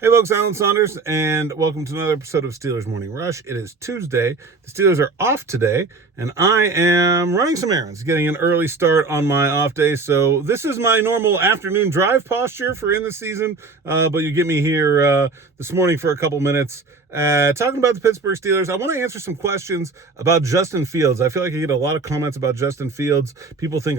Hey folks, Alan Saunders, and welcome to another episode of Steelers Morning Rush. It is Tuesday. The Steelers are off today, and I am running some errands, getting an early start on my off day. So this is my normal afternoon drive posture for in the season, but you get me here this morning for a couple minutes talking about the Pittsburgh Steelers. I want to answer some questions about Justin Fields. I feel like I get a lot of comments about Justin Fields. People think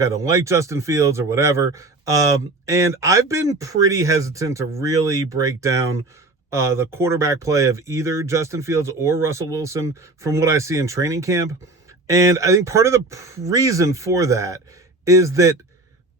I don't like Justin Fields or whatever. And I've been pretty hesitant to really break down the quarterback play of either Justin Fields or Russell Wilson from what I see in training camp. And I think part of the reason for that is that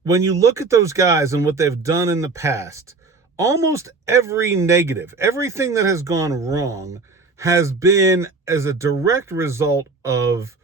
when you look at those guys and what they've done in the past, almost every negative, everything that has gone wrong has been as a direct result of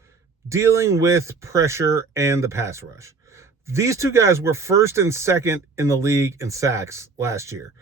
dealing with pressure and the pass rush. These two guys were first and second in the league in sacks last year.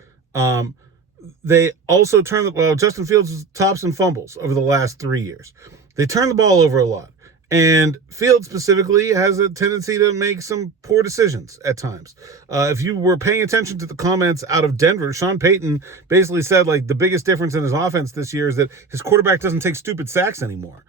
They also Justin Fields was tops in fumbles over the last 3 years. They turn the ball over a lot. And Fields specifically has a tendency to make some poor decisions at times. If you were paying attention to the comments out of Denver, Sean Payton basically said like the biggest difference in his offense this year is that his quarterback doesn't take stupid sacks anymore.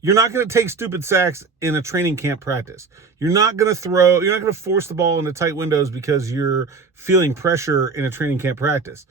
You're not going to take stupid sacks in a training camp practice. You're not going to force the ball into tight windows because you're feeling pressure in a training camp practice.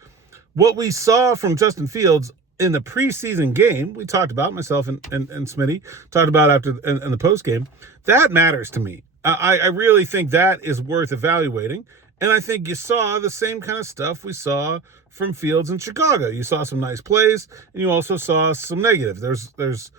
What we saw from Justin Fields in the preseason game, we talked about, myself and Smitty talked about after in the post game, that matters to me. I really think that is worth evaluating. And I think you saw the same kind of stuff we saw from Fields in Chicago. You saw some nice plays, and you also saw some negative. There's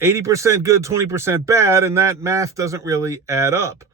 80% good, 20% bad, and that math doesn't really add up.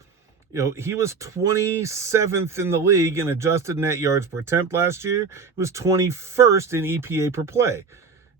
He was 27th in the league in adjusted net yards per attempt last year. He was 21st in EPA per play.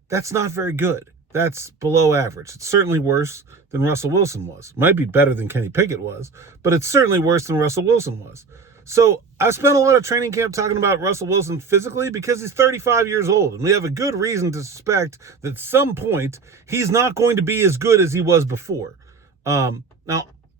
That's not very good. That's below average. It's certainly worse than Russell Wilson was. Might be better than Kenny Pickett was, but it's certainly worse than Russell Wilson was. So I spent a lot of training camp talking about Russell Wilson physically because he's 35 years old, and we have a good reason to suspect that at some point he's not going to be as good as he was before. Now,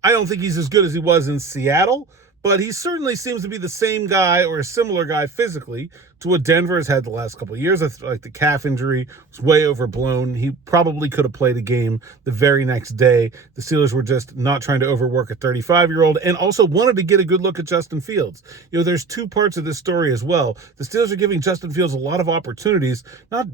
I don't think he's as good as he was in Seattle, but he certainly seems to be the same guy or a similar guy physically to what Denver has had the last couple of years. I feel like the calf injury was way overblown. He probably could have played a game the very next day. The Steelers were just not trying to overwork a 35-year-old and also wanted to get a good look at Justin Fields. There's two parts of this story as well. The Steelers are giving Justin Fields a lot of opportunities, not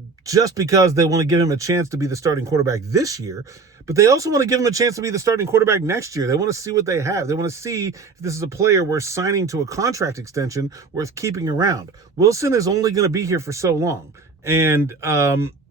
just because they want to give him a chance to be the starting quarterback this year, but they also want to give him a chance to be the starting quarterback next year. They want to see what they have. They want to see if this is a player worth signing to a contract extension worth keeping around. Wilson is only going to be here for so long. And,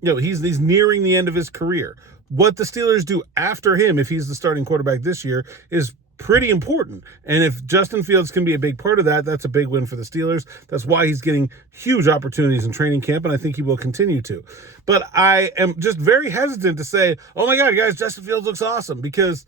he's nearing the end of his career. What the Steelers do after him, if he's the starting quarterback this year, is pretty important. And if Justin Fields can be a big part of that, that's a big win for the Steelers. That's why he's getting huge opportunities in training camp, and I think he will continue to. But I am just very hesitant to say, oh my God, guys, Justin Fields looks awesome, because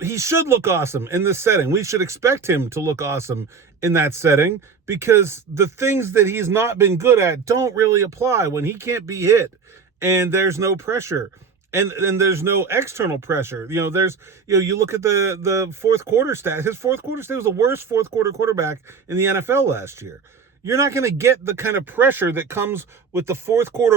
he should look awesome in this setting. We should expect him to look awesome in that setting, because the things that he's not been good at don't really apply when he can't be hit and there's no pressure. And there's no external pressure. You look at the fourth quarter stat. His fourth quarter stat was the worst fourth quarter quarterback in the NFL last year. You're not going to get the kind of pressure that comes with the fourth quarter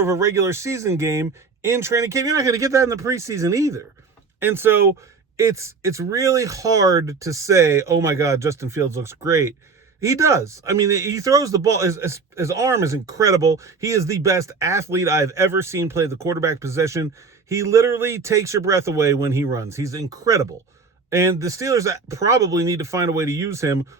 of a regular season game in training camp. You're not going to get that in the preseason either. And so it's really hard to say, oh my God, Justin Fields looks great. He does. I mean, he throws the ball. His arm is incredible. He is the best athlete I've ever seen play the quarterback position. He literally takes your breath away when he runs. He's incredible. And the Steelers probably need to find a way to use him,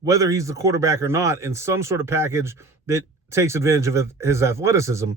whether he's the quarterback or not, in some sort of package that takes advantage of his athleticism.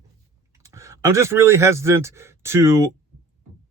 I'm just really hesitant to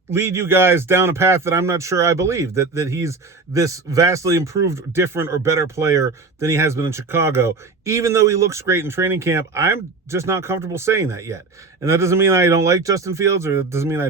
lead you guys down a path that I'm not sure I believe, that he's this vastly improved, different, or better player than he has been in Chicago. Even though he looks great in training camp, I'm just not comfortable saying that yet. And that doesn't mean I don't like Justin Fields, or it doesn't mean I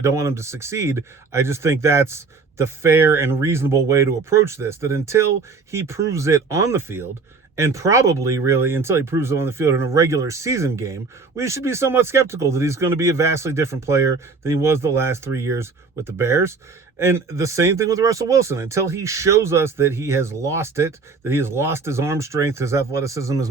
don't want him to succeed. I just think that's the fair and reasonable way to approach this, that until he proves it on the field and probably really until he proves it on the field in a regular season game, we should be somewhat skeptical that he's going to be a vastly different player than he was the last 3 years with the Bears. And the same thing with Russell Wilson. Until he shows us that he has lost it, that he has lost his arm strength, his athleticism, his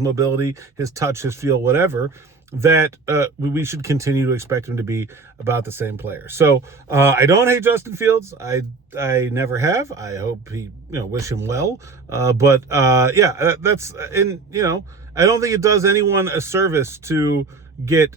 mobility, his touch, his feel, whatever, that we should continue to expect him to be about the same player. So I don't hate Justin Fields. I never have. I hope he, wish him well. But that's, and, I don't think it does anyone a service to get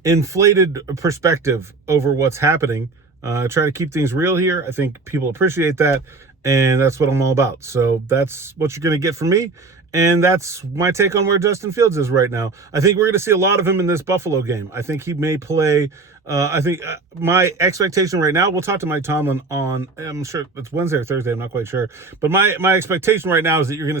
inflated perspective over what's happening. Try to keep things real here. I think people appreciate that, and that's what I'm all about. So that's what you're going to get from me. And that's my take on where Justin Fields is right now. I think we're going to see a lot of him in this Buffalo game. I think he may play. I think my expectation right now, we'll talk to Mike Tomlin on, I'm sure it's Wednesday or Thursday, I'm not quite sure. But my expectation right now is that you're going to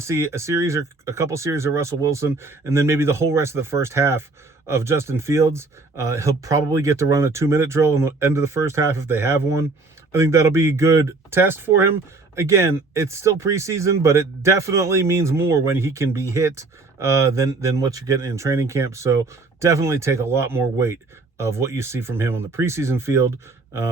see a series or a couple series of Russell Wilson, and then maybe the whole rest of the first half of Justin Fields. He'll probably get to run a 2-minute drill in the end of the first half if they have one. I think that'll be a good test for him. Again, it's still preseason, but it definitely means more when he can be hit than what you're getting in training camp. So definitely take a lot more weight of what you see from him on the preseason field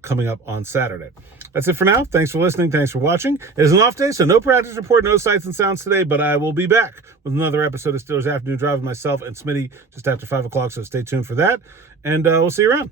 coming up on Saturday. That's it for now. Thanks for listening. Thanks for watching. It is an off day, so no practice report, no sights and sounds today, but I will be back with another episode of Steelers Afternoon Drive with myself and Smitty just after 5 o'clock, so stay tuned for that, and we'll see you around.